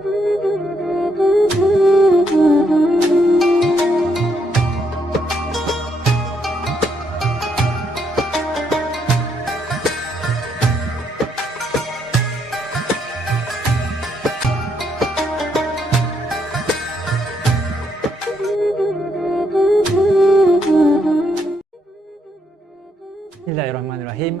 Bismillahirrahmanirrahim.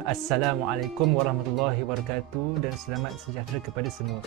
Assalamualaikum warahmatullahi wabarakatuh dan selamat sejahtera kepada semua.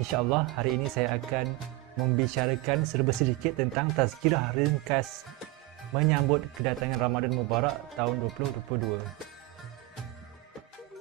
InsyaAllah hari ini saya akan membicarakan serba sedikit tentang tazkirah ringkas menyambut kedatangan Ramadan Mubarak tahun 2022.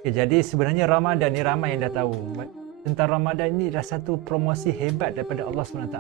Jadi sebenarnya Ramadan ni ramai yang dah tahu. Tentang Ramadan ni adalah satu promosi hebat daripada Allah SWT.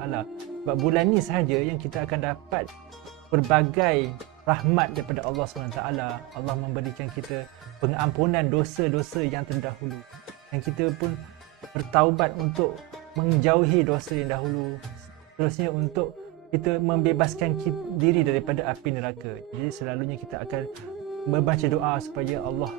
Sebab bulan ni sahaja yang kita akan dapat berbagai rahmat daripada Allah SWT. Allah memberikan kita pengampunan dosa-dosa yang terdahulu, dan kita pun bertaubat untuk menjauhi dosa yang dahulu, seterusnya untuk kita membebaskan diri daripada api neraka. Jadi selalunya kita akan membaca doa supaya Allah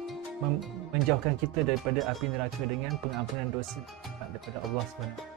menjauhkan kita daripada api neraka dengan pengampunan dosa daripada Allah SWT.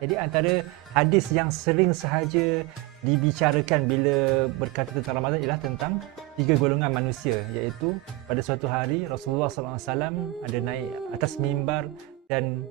Jadi antara hadis yang sering sahaja dibicarakan bila berkata tentang Ramadan ialah tentang tiga golongan manusia, iaitu pada suatu hari Rasulullah SAW ada naik atas mimbar dan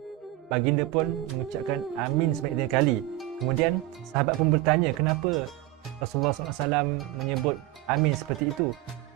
baginda pun mengucapkan amin sebanyak 3 kali. Kemudian sahabat pun bertanya kenapa Rasulullah SAW menyebut amin seperti itu.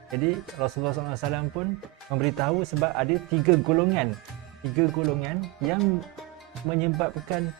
Jadi Rasulullah SAW pun memberitahu sebab ada tiga golongan yang menyebabkan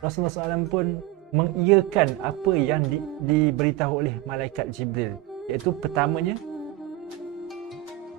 Rasulullah SAW pun mengiyakan apa yang diberitahu oleh malaikat Jibril. Iaitu pertamanya,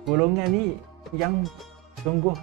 golongan ni yang sungguh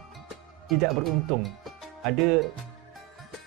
tidak beruntung. Ada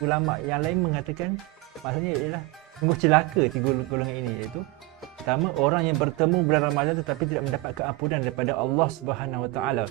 ulama yang lain mengatakan maksudnya ialah sungguh celaka tiga golongan ini, iaitu pertama, orang yang bertemu bulan Ramadan tetapi tidak mendapat keampunan daripada Allah Subhanahu Wa Taala.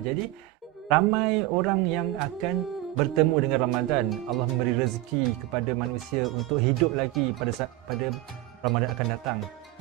Jadi ramai orang yang akan bertemu dengan Ramadan. Allah memberi rezeki kepada manusia untuk hidup lagi pada Ramadan akan datang,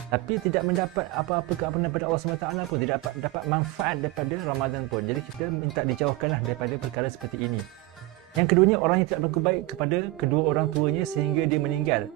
tapi tidak mendapat apa-apa keampunan daripada Allah SWT pun, tidak dapat manfaat daripada Ramadan pun. Jadi kita minta dijauhkanlah daripada perkara seperti ini. Yang keduanya, orang yang tidak berbuat baik kepada kedua orang tuanya sehingga dia meninggal.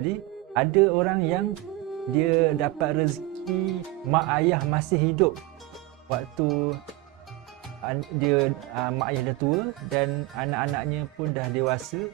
Jadi ada orang yang dia dapat rezeki mak ayah masih hidup waktu dia mak ayah dah tua dan anak-anaknya pun dah dewasa,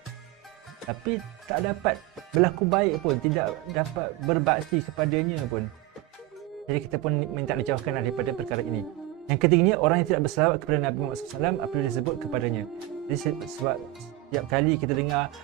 tapi tak dapat berlaku baik pun, tidak dapat berbakti kepadanya pun. Jadi kita pun minta dijauhkanlah daripada perkara ini. Yang ketiganya, orang yang tidak berselawat kepada Nabi Muhammad SAW apabila disebut kepadanya. Jadi sebab setiap kali kita dengar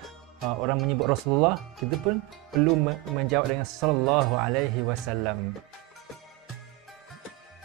orang menyebut Rasulullah, kita pun perlu menjawab dengan sallallahu alaihi wasallam.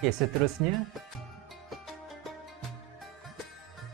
Okey, seterusnya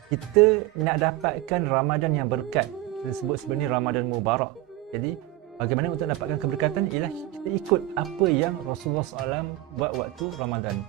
kita nak dapatkan Ramadan yang berkat. Kita sebut sebenarnya Ramadan Mubarak. Jadi bagaimana untuk dapatkan keberkatan ialah kita ikut apa yang Rasulullah SAW buat waktu Ramadan.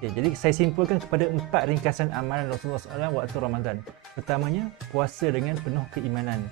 Okay, jadi saya simpulkan kepada 4 ringkasan amalan Rasulullah SAW waktu Ramadan. Pertamanya, puasa dengan penuh keimanan.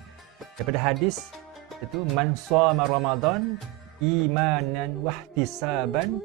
Daripada hadis itu, man shama Ramadan imanan wahtisaban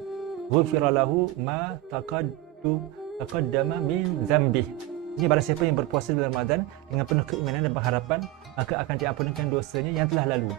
ghufira lahu ma taqaddama min dzambih. Ini barang siapa yang berpuasa dalam Ramadan dengan penuh keimanan dan pengharapan, maka akan diampunkan dosanya yang telah lalu.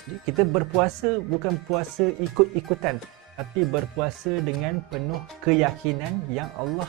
Jadi kita berpuasa bukan puasa ikut-ikutan, tapi berpuasa dengan penuh keyakinan yang Allah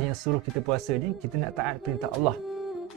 yang suruh kita puasa ni, kita nak taat perintah Allah.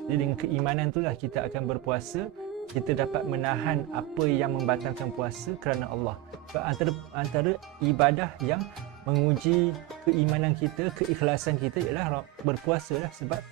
Jadi dengan keimanan itulah kita akan berpuasa. Kita dapat menahan apa yang membatalkan puasa kerana Allah. Sebab antara ibadah yang menguji keimanan kita, keikhlasan kita ialah berpuasa lah. Sebab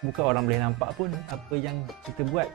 bukan orang boleh nampak pun apa yang kita buat.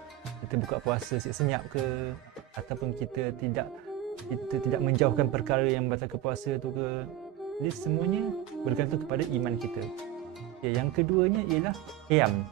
Kita buka puasa senyap ke, ataupun kita tidak menjauhkan perkara yang membatalkan puasa tu ke. Jadi semuanya bergantung kepada iman kita. Okay, yang keduanya ialah qiyam.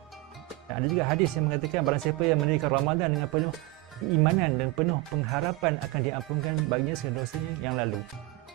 Dan ada juga hadis yang mengatakan barang siapa yang mendirikan Ramadan dengan penuh keimanan dan penuh pengharapan akan diampunkan baginya segala dosanya yang lalu.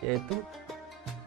Iaitu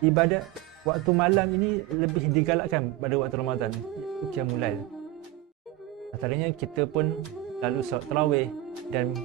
ibadat waktu malam ini lebih digalakkan pada waktu Ramadan, iaitu qiyamul lail. Antaranya kita pun lalu solat tarawih dan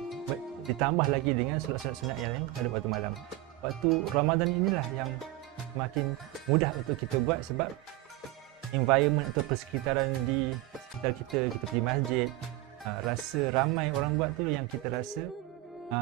ditambah lagi dengan solat-solat sunat yang lain pada waktu malam. Waktu Ramadan inilah yang semakin mudah untuk kita buat sebab environment atau persekitaran di sekitar kita pergi masjid, rasa ramai orang buat tu yang kita rasa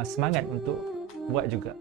semangat untuk buat juga.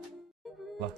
Allah.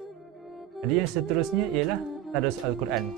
Jadi yang seterusnya ialah tadarus Al-Quran.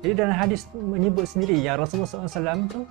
Jadi dalam hadis tu menyebut sendiri yang Rasulullah SAW tu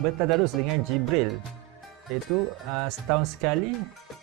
bertadarus dengan Jibril, iaitu setahun sekali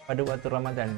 pada waktu Ramadan.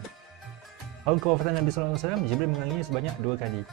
Tahun kewafatan Nabi SAW, Jibril menganginya sebanyak 2 kali.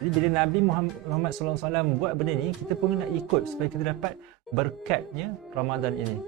Jadi bila Nabi Muhammad SAW buat benda ni, kita pun nak ikut supaya kita dapat berkatnya Ramadan ini.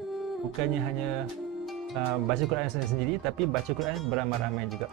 Bukannya hanya baca Quran sendiri, tapi baca Quran beramai-ramai juga.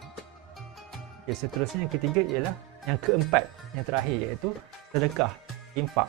Okay, seterusnya yang ketiga ialah yang keempat, yang terakhir, iaitu sedekah, infak.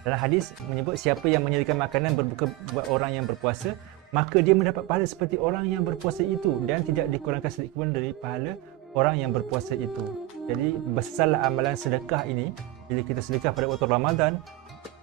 Dalam hadis menyebut siapa yang menyediakan makanan berbuka buat orang yang berpuasa, maka dia mendapat pahala seperti orang yang berpuasa itu dan tidak dikurangkan sedikit pun dari pahala orang yang berpuasa itu. Jadi besarlah amalan sedekah ini. Bila kita sedekah pada waktu Ramadan,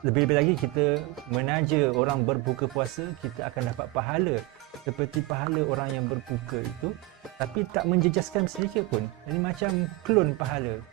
lebih-lebih lagi kita menaja orang berbuka puasa, kita akan dapat pahala seperti pahala orang yang berbuka itu, tapi tak menjejaskan sedikit pun. Jadi macam klon pahala.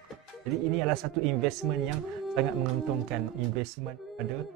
Jadi ini adalah satu investment yang sangat menguntungkan, investment pada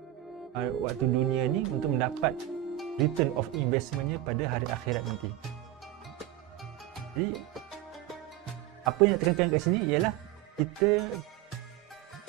waktu dunia ni untuk mendapat return of investmentnya pada hari akhirat nanti. Jadi apa yang nak tekankan kat sini ialah kita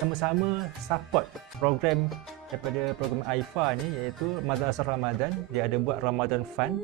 sama-sama support program daripada program AIFA ni, iaitu Madrasah Ramadan. Dia ada buat Ramadan Fund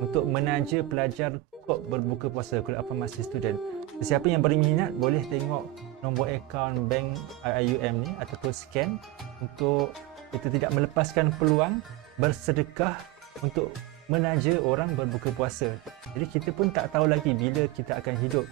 untuk menaja pelajar untuk berbuka puasa kalau apa masih student. Sesiapa yang berminat boleh tengok nombor akaun bank IUM ni ataupun scan untuk kita tidak melepaskan peluang bersedekah untuk menaja orang berbuka puasa. Jadi kita pun tak tahu lagi bila kita akan hidup.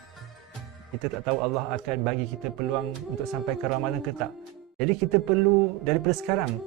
Kita tak tahu Allah akan bagi kita peluang untuk sampai ke Ramadan ke tak. Jadi kita perlu daripada sekarang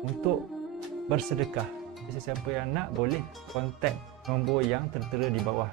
untuk bersedekah. Jadi siapa yang nak boleh kontak nombor yang tertera di bawah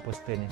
poster ni.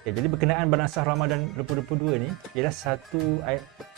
Okay, jadi berkenaan Balansah Ramadan 2022 ni ialah satu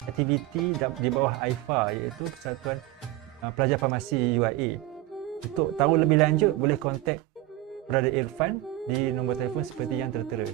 aktiviti di bawah AIFA, iaitu Persatuan Pelajar Farmasi UIA. Untuk tahu lebih lanjut boleh kontak Brother Irfan di nombor telefon seperti yang tertera.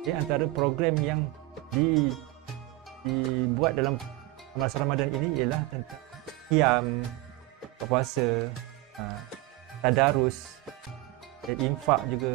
Okay, antara program yang dibuat dalam Balansah Ramadan ini ialah tentang qiyam, puasa, tadarus, infak juga.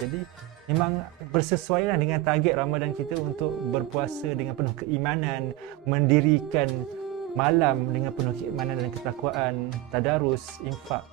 Jadi memang bersesuaian dengan target Ramadan kita untuk berpuasa dengan penuh keimanan, mendirikan malam dengan penuh keimanan dan ketakwaan, tadarus, infak.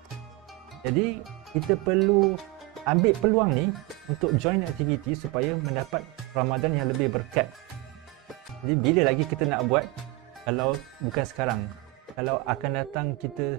Jadi kita perlu ambil peluang ni untuk join aktiviti supaya mendapat Ramadan yang lebih berkat. Jadi bila lagi kita nak buat kalau bukan sekarang? Kalau akan datang kita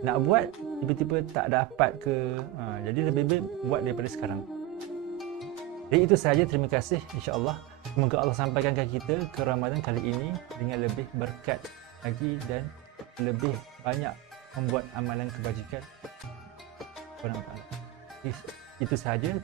nak buat tiba-tiba tak dapat ke, jadi lebih baik buat daripada sekarang. Jadi itu sahaja, terima kasih. InsyaAllah semoga Allah sampaikan kita ke Ramadan kali ini dengan lebih berkat lagi dan lebih banyak membuat amalan kebajikan. Itu sahaja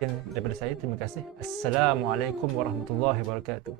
yang daripada saya. Terima kasih. Assalamualaikum warahmatullahi wabarakatuh.